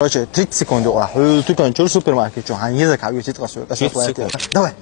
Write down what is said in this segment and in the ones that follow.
Короче, 30 секунд ура. Ты кончил супермаркет, что? Они закажут эти косу. 30 секунд. Давай.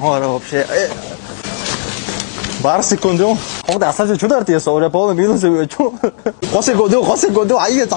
Ora вообще. Бар секунду. Он да, сразу что ты делаешь? Уже полный минус. Секунду. Аиет.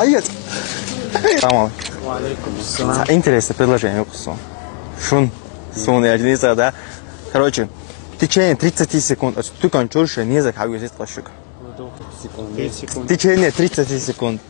Тамам. Интересное предложение. Шун. Я не знаю, да? Короче, в течение 30 секунд ты кончишь, не закажут эти косу. 30 секунд. В течение 30 секунд.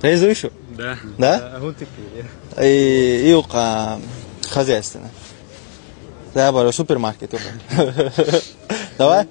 Ты изучишь? Да. Да? Вот такие. И юка хозяйственно. Да, баро супермаркет уже. Давай?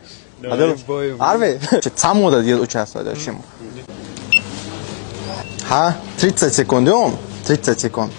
Арви? Самода дед участвует, чем? Ха, 30 секунд, 30 секунд.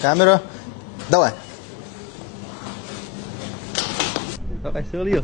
Камера, давай. Давай, сырье.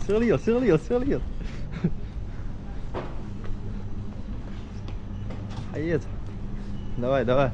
Аед. Давай.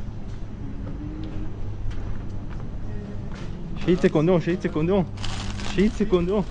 6 секунд.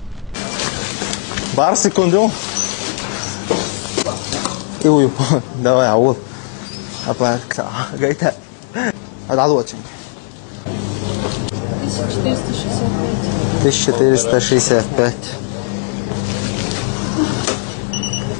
Бар секунду. Иу. Давай, аул. Опа, гайта. Адалочен. 1465.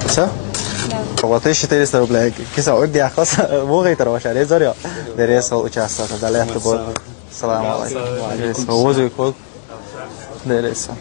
Все? Вот 1400 рублей. Киса, уйди, ахас. Вогай тарошар, резорё. Дересал участвовать. Далее это будет. Салам алейкум. Возу кол. Дересал.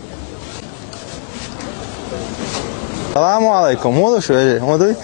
Салам алейкум. Моду шо? Моду.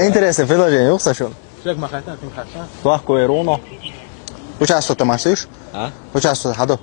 Интересное предложение, ёкса шо? Как махата, ты хаша? Лахко ироно. Участвовать ты машешь? А? Участвовать, хаду.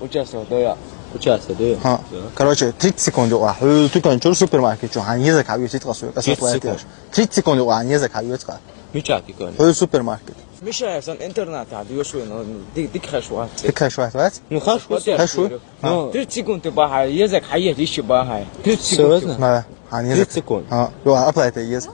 Участвовал, да. Участвовал, да. Короче, 30 секунд ура. Ты кончил супермаркет, что? Они закажут эти косу. 30 секунд ура, они закажут. Мечати, кон. Супермаркет. Мешаю сан интернет, а дёшвы, но дик хашват. Ты кашват? Ну хашват. Хашу? Ну 30 секунд ты бахай, язык хаят еще бахай. 30 Серьезно? секунд. Да. Они 30 секунд. оплата есть.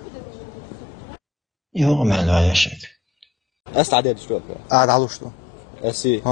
يوم ما لا شك. استعداد شو؟ Дало что? اسي.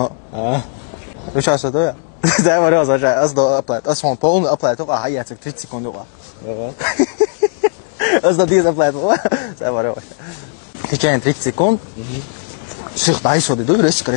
Сейчас это. Да, говорю, зажай. Оплата. Он полный оплата, а я 30 секунд ура. Диз оплата. Да, говорю. В течение 30 секунд. Всех дай сюда, да, резко.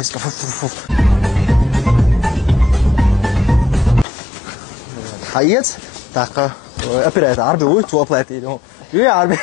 Хаец, так, опять арби, ой, tu оплати. Ой, арби.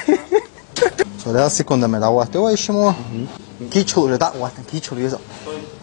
Сюда секундами давай, ты ищем. Кичу уже, да, вот, кичу уже.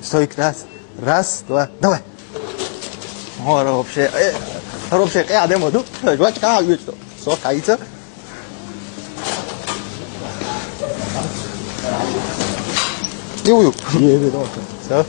Стойк, раз, два, давай. Ора вообще, я демо, ну, вот как видишь, что кайца. Иу. Все.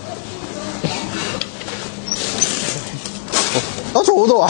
아, 저도.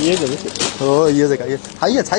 이해가. 하이에. 자,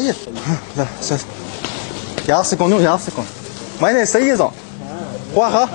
야스콘. 마이네 세이에서. 와,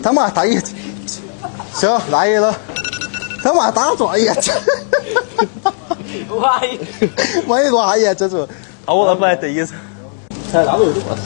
타마 다이에. 저, 나이了. 타마 다줘.哎呀. واي. 마이네 와 하이에 저저. 아우 아빠한테 이해서. 나도 이거 봤어.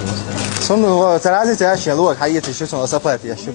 손으로 잘하지 제가写路 하이에 드시서 어서파한테 야시.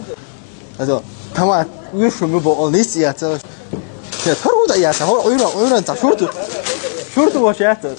그래서 타마 위수 뭐 어디시야 저. 야, 서로다 야, 저 오늘은 자 쇼트 워셔트.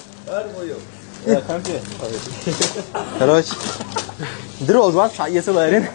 Короче, дрозд вас шається ларин.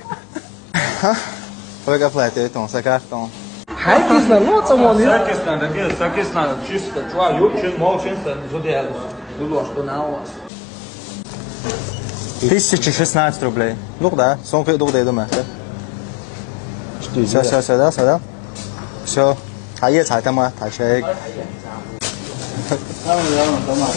Ой, кафлете, тон, сакартон. حاجزنا نقطة مالية. Sakistan, чисто, чува, юбчин, молчин, зодиалус. Было что на вас. 1016 рублей. Ну да, сумка долго дома. Все, да. Все. 하이에 잘 담아, 다시.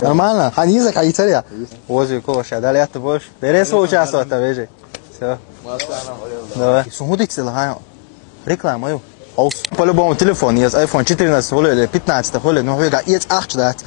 Нормально. Они за кайцерия. Возле коша, дали это больше. Дересо участвовать, вежи. Все. Давай. Сумудик целая. Рекламаю. По-любому телефон есть iPhone 14 или 15 но вы есть 8 дать.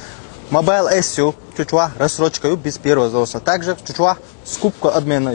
Mobile S, чуть-чуть рассрочка без первого взноса. Также чуть-чуть скупка обмена.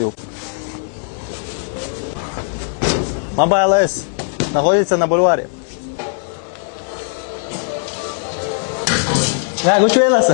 Mobile S находится на бульваре. 야, 이거 쪼일렀어.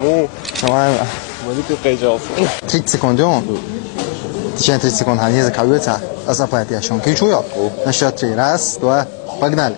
오, Нормально. 뭐 늦게까지 줬어. 30 секунд, в течение 30 секунд они закажутся, осыпает я шумки чую. На счет 3. Раз, два, погнали.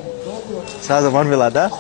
Сразу марвела, да?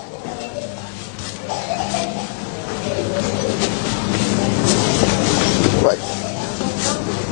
Ой.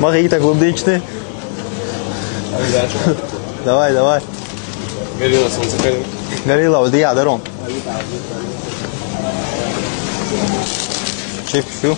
Мохито клубничный. Давай, давай. Горилла, солнцепек. Горилла, вот я, даром. شوف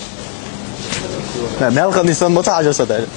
مالك نيسان ما تعجب صدق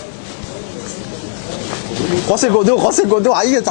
قاسي قدو عيط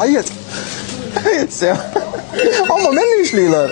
هم منيش ليلر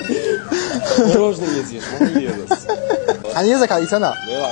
Мороженое не съешь, могу ехать. عن يزك على سنة Лева,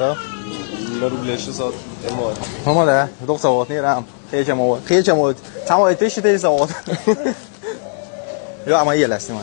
яйца. На рублей 600. Эмой. هم ده دوق صوتني رام خيجة موت تعمل تيش تيش صوت يا ما يلا سمع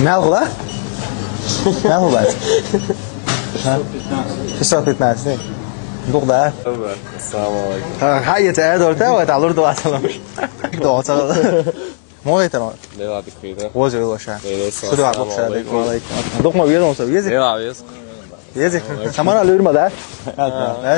مالك لا مالك بس 615 دوق ده السلام عليكم. هاي تعادل تاوي تعلور دو عسلامش دو عسل مو يترى Лева, ты квида. وجه وشا Лева, شو دو عقب شا عليكم دوق ما بيدون سو يزك Лева, вес. يزك سمعنا لور ما ده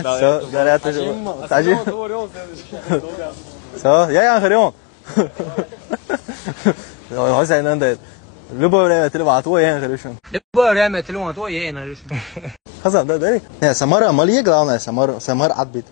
سو جريت تاجي سو يا خريون هو زين عند لبوا تلوا تو ين خريشون لبوا رامي تلوان تو ين خلاص ده не самара малие главное самар отбит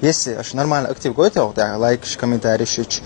если аж нормально актив какой-то вот лайк комментарий шич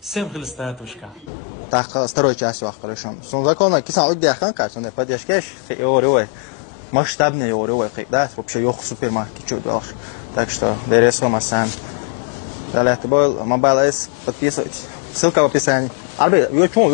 Всем хлестатушка. так второй час вах хорошо сон законно кисан угди ахан кажется не поддержкаш еорой масштабный еорой да вообще yok супермаркет чуть больше так что берешь масан далее ты был мобайл подписывайтесь ссылка в описании арбе yo чё